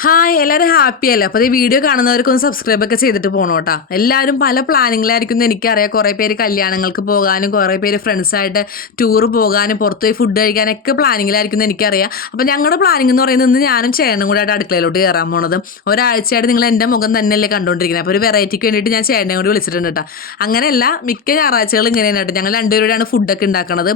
Hi എല്ലാവരും happy അല്ലേ? അപ്പോൾ ഈ വീഡിയോ കാണുന്നവർക്കൊന്ന് സബ്സ്ക്രൈബ് ഒക്കെ ചെയ്തിട്ട് പോകണം കേട്ടോ. എല്ലാവരും പല പ്ലാനിങ്ങിലായിരിക്കും എന്ന് എനിക്കറിയാം. കുറേ പേര് കല്യാണങ്ങൾക്ക് പോകാനും കുറേ പേര് ഫ്രണ്ട്സായിട്ട് ടൂർ പോകാനും പുറത്ത് പോയി ഫുഡ് കഴിക്കാനൊക്കെ പ്ലാനിങ്ങിലായിരിക്കും എന്ന് എനിക്കറിയാം. അപ്പോൾ ഞങ്ങളുടെ പ്ലാനിങ് എന്ന് പറയുന്നത് ഇന്ന് ഞാനും ചേട്ടനും കൂടെ ആയിട്ട് അടുക്കളയിലോട്ട് കയറാൻ പോണത്. ഒരാഴ്ചയായിട്ട് നിങ്ങൾ എൻ്റെ മുഖം തന്നെയല്ലേ കണ്ടുകൊണ്ടിരിക്കുന്നത്. അപ്പോൾ ഒരു വെറൈറ്റിക്ക് വേണ്ടിയിട്ട് ഞാൻ ചേട്ടനെ കൂടി വിളിച്ചിട്ടുണ്ട് കേട്ടോ. അങ്ങനെയല്ല, മിക്ക ഞായറാഴ്ചകളും ഇങ്ങനെയാണ് കേട്ടോ. ഞങ്ങൾ രണ്ടുപേരുടെയാണ് ഫുഡൊക്കെ ഉണ്ടാക്കുന്നത്.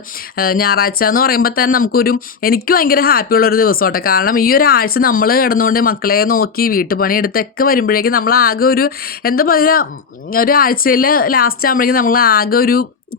ഞായറാഴ്ച എന്ന് പറയുമ്പോൾ തന്നെ എനിക്ക് ഭയങ്കര ഹാപ്പിയുള്ള ഒരു ദിവസം കേട്ടോ. കാരണം ഈ ഒരാഴ്ച നമ്മൾ കിടന്നുകൊണ്ട് മക്കളെ നോക്കി വീട്ടുപണി എടുത്തൊക്കെ വരുമ്പോഴേക്കും നമ്മൾ ആകെ എന്താ പറയുക, ഒരാഴ്ചയിൽ ലാസ്റ്റ് ആകുമ്പോഴേക്കും നമ്മൾ ആകെ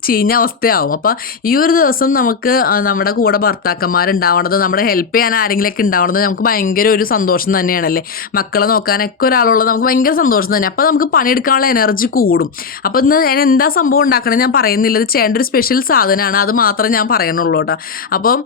ചീഞ്ഞ അവസ്ഥയാവും. അപ്പോൾ ഈ ഒരു ദിവസം നമുക്ക് നമ്മുടെ കൂടെ ഭർത്താക്കന്മാരുണ്ടാവണത്, നമ്മുടെ ഹെൽപ്പ് ചെയ്യാൻ ആരെങ്കിലുമൊക്കെ ഉണ്ടാവണത് നമുക്ക് ഭയങ്കര ഒരു സന്തോഷം തന്നെയാണല്ലേ. മക്കളെ നോക്കാനൊക്കെ ഒരാളുള്ളത് നമുക്ക് ഭയങ്കര സന്തോഷം തന്നെ. അപ്പോൾ നമുക്ക് പണിയെടുക്കാനുള്ള എനർജി കൂടും. അപ്പോൾ ഇന്ന് ഞാൻ എന്താ സംഭവം ഉണ്ടാക്കണേ ഞാൻ പറയുന്നില്ല. ഇത് ചെയ്യേണ്ട ഒരു സ്പെഷ്യൽ സാധനമാണ്, അത് മാത്രമേ ഞാൻ പറയുന്നുള്ളൂ കേട്ടോ. അപ്പം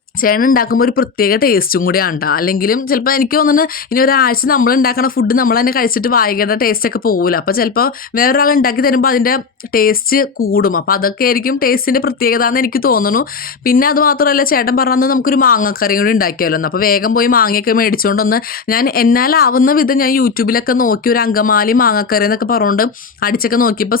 ചേട്ടൻ ഉണ്ടാക്കുമ്പോൾ ഒരു പ്രത്യേക ടേസ്റ്റും കൂടിയാണ് കേട്ടോ. അല്ലെങ്കിലും ചിലപ്പോൾ എനിക്ക് തോന്നുന്നു ഇനി ഒരാഴ്ച നമ്മൾ ഉണ്ടാക്കുന്ന ഫുഡ് നമ്മൾ തന്നെ കഴിച്ചിട്ട് വായിക്കേണ്ട ടേസ്റ്റൊക്കെ പോകില്ല. അപ്പോൾ ചിലപ്പോൾ വേറൊരാൾ ഉണ്ടാക്കി തരുമ്പോൾ അതിൻ്റെ ടേസ്റ്റ് കൂടും. അപ്പോൾ അതൊക്കെ ആയിരിക്കും ടേസ്റ്റിൻ്റെ പ്രത്യേകത എന്ന് എനിക്ക് തോന്നുന്നു. പിന്നെ അത് മാത്രമല്ല, ചേട്ടൻ പറഞ്ഞത് നമുക്കൊരു മാങ്ങക്കറിയും കൂടി ഉണ്ടാക്കിയാലോ. അപ്പോൾ വേഗം പോയി മാങ്ങയൊക്കെ മേടിച്ചുകൊണ്ടൊന്ന് ഞാൻ എന്നാലാവുന്ന വിധം ഞാൻ യൂട്യൂബിലൊക്കെ നോക്കി ഒരു അങ്കമാലി മാങ്ങക്കറി എന്നൊക്കെ പറഞ്ഞുകൊണ്ട് അടിച്ചൊക്കെ നോക്കിയപ്പോൾ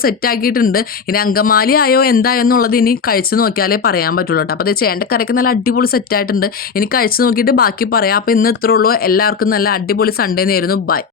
സെറ്റാക്കിയിട്ടുണ്ട്. ഇനി അങ്കമാലി ആയോ എന്തായോ എന്നുള്ളത് ഇനി കഴിച്ച് നോക്കിയാലേ പറയാൻ പറ്റുള്ളൂ കേട്ടോ. അപ്പോൾ അത് ചേട്ടൻ്റെ കറിയൊക്കെ നല്ല അടിപൊളി സെറ്റായിട്ടുണ്ട്. എനിക്ക് കഴിച്ച് നോക്കിയിട്ട് ബാക്കി പറയാം. അപ്പോൾ ഇന്ന് ഇത്രേ ഉള്ളൂ. എല്ലാവർക്കും നല്ല അടിപൊളി സൺഡേ നേരുന്നു. ബൈ.